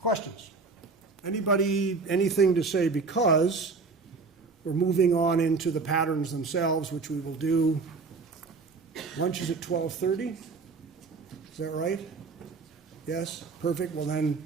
Questions? Anybody, anything to say? Because we're moving on into the patterns themselves, which we will do. Lunch is at 12:30. Is that right? Yes? Perfect. Well, then,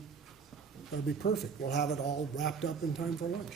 that'll be perfect. We'll have it all wrapped up in time for lunch.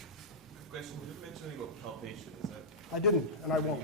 Question, did you mention anything about palpation? Is that... I didn't, and I won't.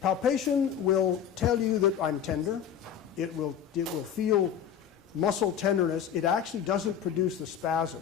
Palpation will tell you that I'm tender. It will feel muscle tenderness. It actually doesn't produce the spasm.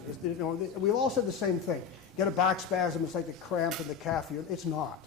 We've all said the same thing. Get a back spasm, it's like the cramp in the calf. It's not.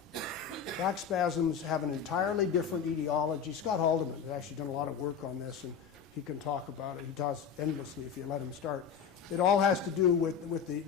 Back spasms have an entirely different etiology. Scott Haldeman has actually done a lot of work on this, and he can talk about it. He does endlessly if you let him start. It all has to do with the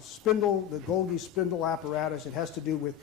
spindle, the Golgi spindle apparatus. It has to do with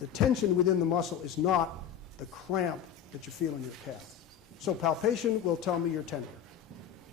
the tension within the muscle is not the cramp that you feel in your calf. So palpation will tell me you're tender.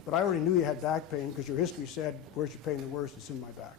But I already knew you had back pain because your history said, where's your pain the worst? It's in my back.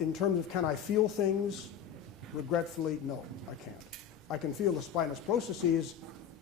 In terms of can I feel things, regretfully, no, I can't. I can feel the spinous processes,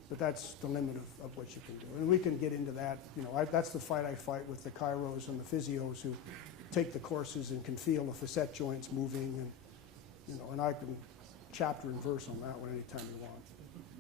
but that's the limit of what you can do. And we can get into that. That's the fight I fight with the chiros and the physios who take the courses and can feel the facet joints moving, and I can chapter and verse on that one anytime you want.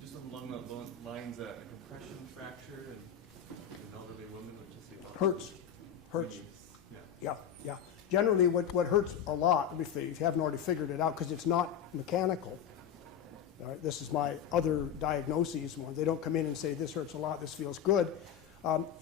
Just along those lines, a compression fracture in elderly women, which is Hurts. Yeah. Generally, what hurts a lot, if you haven't already figured it out, because it's not mechanical. All right, this is my other diagnoses. They don't come in and say, this hurts a lot, this feels good.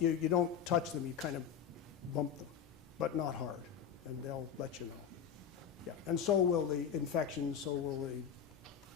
You don't touch them, you kind of bump them, but not hard, and they'll let you know. Yeah, and so will the infections, so will the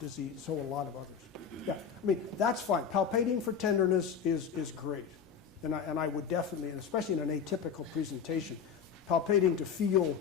disease, so will a lot of others. Yeah, I mean, that's fine. Palpating for tenderness is great. And I would definitely, and especially in an atypical presentation, palpating to feel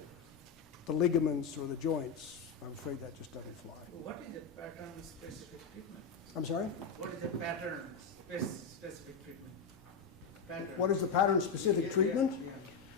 the ligaments or the joints, I'm afraid that just doesn't fly. What is the pattern-specific treatment? I'm sorry? What is the pattern-specific treatment? What is the pattern-specific treatment? Yeah.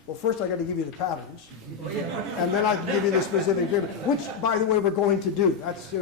Well, first I got to give you the patterns, and then I can give you the specific treatment, which, by the way, we're going to do. That's,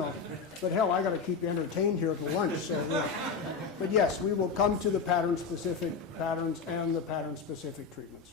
but hell, I got to keep you entertained here at the lunch. So, yeah. But yes, we will come to the pattern-specific patterns and the pattern-specific treatments.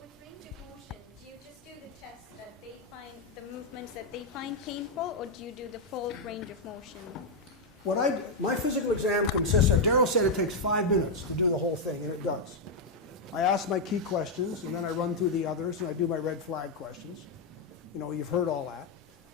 With range of motion, do you just do the tests that they find, the movements that they find painful, or do you do the full range of motion? My physical exam consists of, Daryl said it takes 5 minutes to do the whole thing, and it does. I ask my key questions, and then I run through the others, and I do my red flag questions. You've heard all that.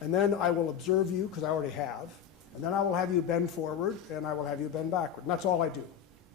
And then I will observe you, because I already have. And then I will have you bend forward, and I will have you bend backward. And that's all I do.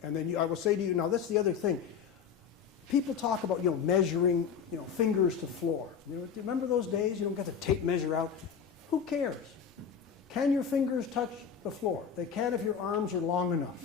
And then I will say to you, now this is the other thing. People talk about, measuring, fingers to floor. Do you remember those days? You don't get the tape measure out. Who cares? Can your fingers touch the floor? They can if your arms are long enough.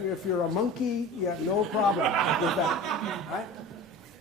If you're a monkey, you have no problem with that. Right?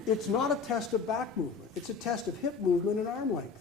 It's not a test of back movement. It's a test of hip movement and arm length.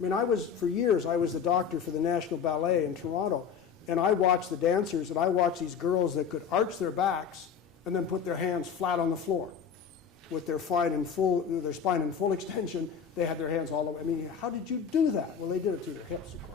I mean, for years, I was the doctor for the National Ballet in Toronto, and I watched the dancers, and I watched these girls that could arch their backs and then put their hands flat on the floor with their spine in full extension. They had their hands all the way. I mean, how did you do that? Well, they did it through their hips, of course.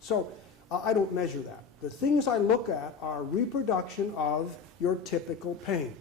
So I don't measure that. The things I look at are reproduction of your typical pain.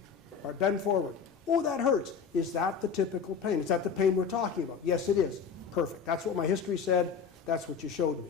All right, bend forward. Oh, that hurts. Is that the typical pain? Is that the pain we're talking about? Yes, it is. Perfect. That's what my history said. That's what you showed me.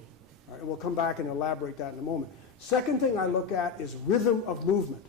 All right, and we'll come back and elaborate that in a moment. Second thing I look at is rhythm of movement.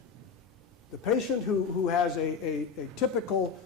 The patient who has a typical,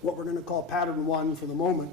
what we're going to call pattern 1 for the moment,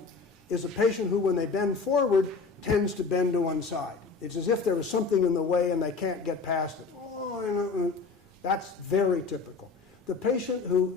is a patient who, when they bend forward, tends to bend to one side. It's as if there was something in the way and they can't get past it. Oh, that's very typical. The patient who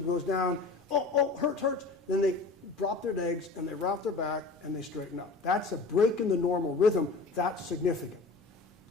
goes down, hurts, then they drop their legs and they route their back and they straighten up. That's a break in the normal rhythm. That's significant.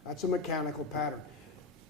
That's a mechanical pattern.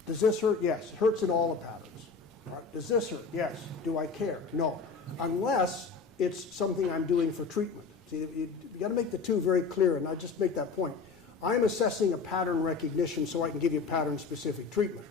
Does this hurt? Yes. Hurts in all the patterns. All right. Does this hurt? Yes. Do I care? No. Unless it's something I'm doing for treatment. See, you got to make the two very clear, and I just make that point. I'm assessing a pattern recognition so I can give you pattern-specific treatment.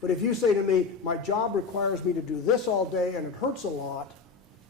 But if you say to me, my job requires me to do this all day and it hurts a lot,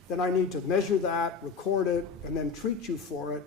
then I need to measure that, record it, and then treat you for it.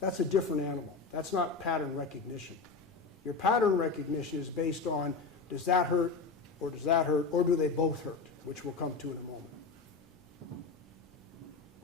That's a different animal. That's not pattern recognition. Your pattern recognition is based on Does that hurt, or does that hurt, or do they both hurt, which we'll come to in a moment.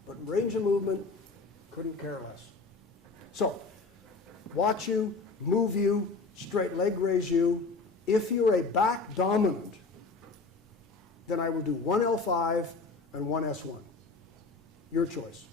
But range of movement, couldn't care less. So, watch you, move you, straight leg raise you. If you're a back dominant, then I will do one L5 and one S1. Your choice.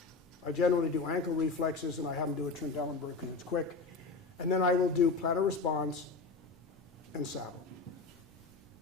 I generally do ankle reflexes, and I have them do a Trendelenburg because it's quick. And then I will do plantar response and saddle.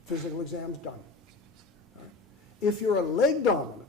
Physical exam's done. All right. If you're a leg dominant,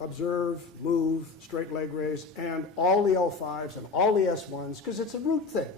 observe, move, straight leg raise, and all the L5s and all the S1s, because it's a root thing.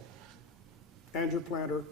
And your plantar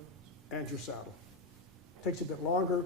and your saddle. Takes a bit longer,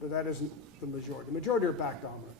but that isn't the majority. The majority are back dominant.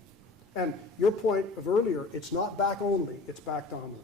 And your point of earlier, it's not back only, it's back dominant.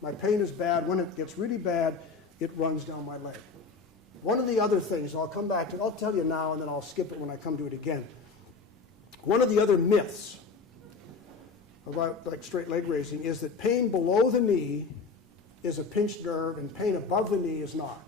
My pain is bad. When it gets really bad, it runs down my leg. One of the other things, I'll come back to, I'll tell you now and then I'll skip it when I come to it again. One of the other myths about like straight leg raising is that pain below the knee is a pinched nerve and pain above the knee is not.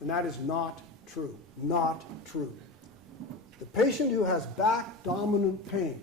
And that is not true. Not true. The patient who has back dominant pain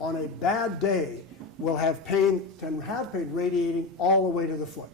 on a bad day will have pain, can have pain radiating all the way to the foot.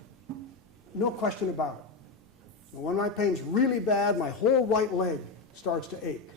No question about it. And when my pain's really bad, my whole right leg starts to ache.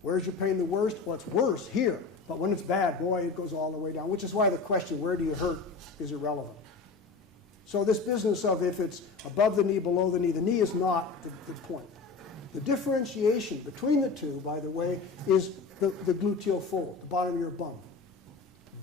Where's your pain the worst? Well, it's worse here. But when it's bad, boy, it goes all the way down, which is why the question, where do you hurt, is irrelevant. So this business of if it's above the knee is not the point. The differentiation between the two, by the way, is the gluteal fold, the bottom of your bum.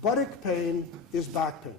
Buttock pain is back pain.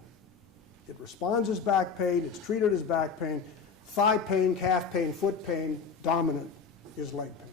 It responds as back pain, it's treated as back pain. Thigh pain, calf pain, foot pain, dominant is leg pain.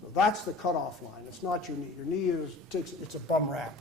So that's the cutoff line. It's not your knee. Your knee it's a bum wrap.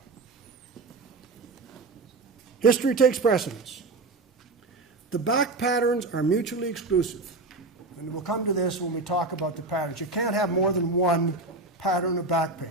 History takes precedence. The back patterns are mutually exclusive. And we'll come to this when we talk about the patterns. You can't have more than one pattern of back pain.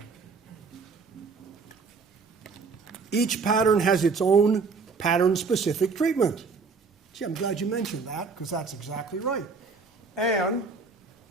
Each pattern has its own pattern-specific treatment. Gee, I'm glad you mentioned that, because that's exactly right. And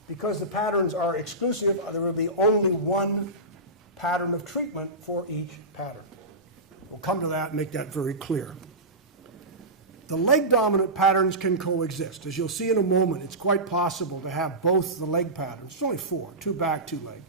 because the patterns are exclusive, there will be only one pattern of treatment for each pattern. We'll come to that and make that very clear. The leg-dominant patterns can coexist. As you'll see in a moment, it's quite possible to have both the leg patterns. It's only 4, 2 back, 2 leg.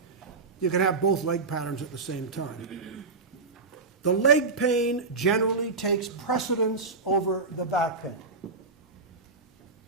You can have both leg patterns at the same time. The leg pain generally takes precedence over the back pain. And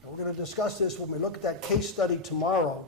we're going to discuss this when we look at that case study tomorrow.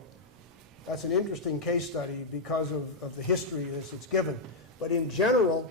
That's an interesting case study because of the history as it's given. But in general,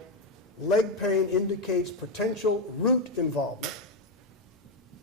leg pain indicates potential root involvement.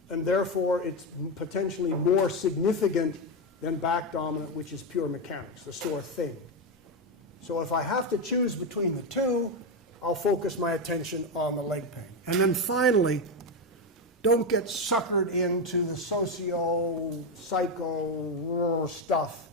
And therefore, it's potentially more significant than back dominant, which is pure mechanics, the sore thing. So if I have to choose between the two, I'll focus my attention on the leg pain. And then finally, don't get suckered into the psycho stuff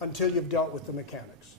until you've dealt with the mechanics.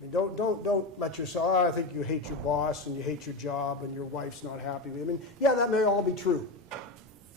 I mean, don't let yourself, I think you hate your boss and you hate your job and your wife's not happy with you. I mean, yeah, that may all be true.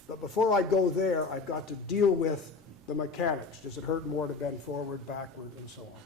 But before I go there, I've got to deal with the mechanics. Does it hurt more to bend forward, backward, and so on?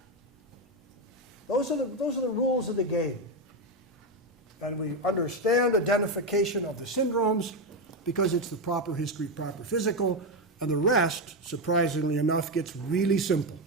Those are the rules of the game. And we understand identification of the syndromes because it's the proper history, proper physical, and the rest, surprisingly enough, gets really simple.